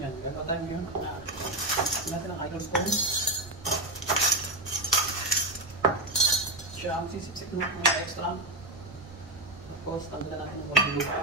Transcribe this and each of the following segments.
Yan, gagawa tayo ngayon. Natin ang idol phone. Siya ang sisip-sip ng mga extra. Tapos, tanggalan natin ng konti lupa.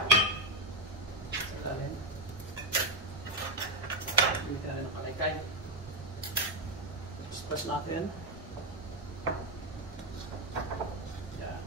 Sa lalim. Gamitin natin ng kalaykay. Tapos, press natin. Yan.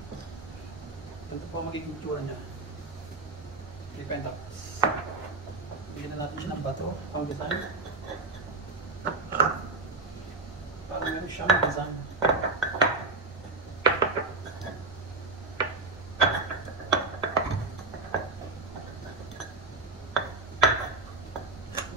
Ito po magiging tsura niya. Depende. Bigyan na natin siya ng bato, pang design. Para meron siyang design.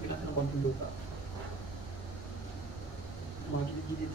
Bigyan natin ng konting lupa. Mga gilid-gilid.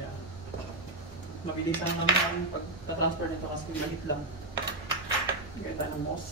Yan. Mabilisan naman ang pagka-transfer nito kasi maliit lang. Bigyan tayo ng moss.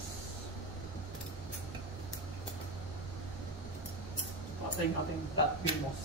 Patay yung ating flat pin moss.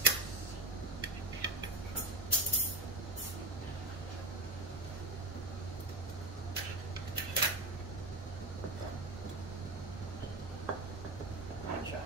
Ayan siya.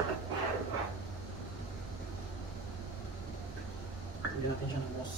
Bigyan natin siya ng moss.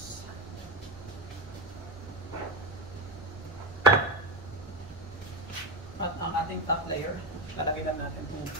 At ang ating top layer, lalagay lang natin itong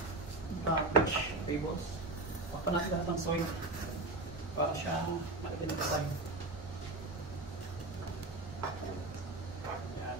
beach tables. Pakpan natin lahat ng soil para siya malagay na design. Yan.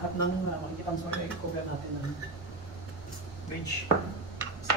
Lahat ng makikitang soil ay cover natin ng beach. So,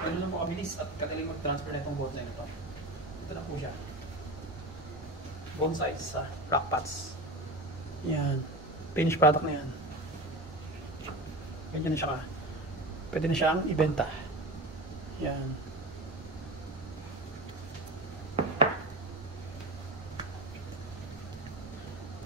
ganun lang po kabilis at kadaling mag-transfer na itong bonsai na ito. Ito na po siya. Bonsai sa rock pots. Yan. Finished product na yan. Ganyan na siya ka. Pwede na siyang ibenta. Yan.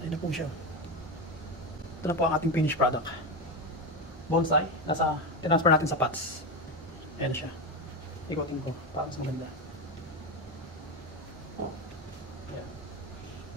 Ayun na po siya. Ito na po ang ating finished product. Bonsai. Nasa, transfer natin sa pots. Ayan na siya. Ikotin ko. Para mas maganda.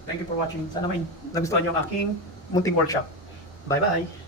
Thank you for watching. Sana may nagustuhan nyo ang aking munting workshop. Bye-bye!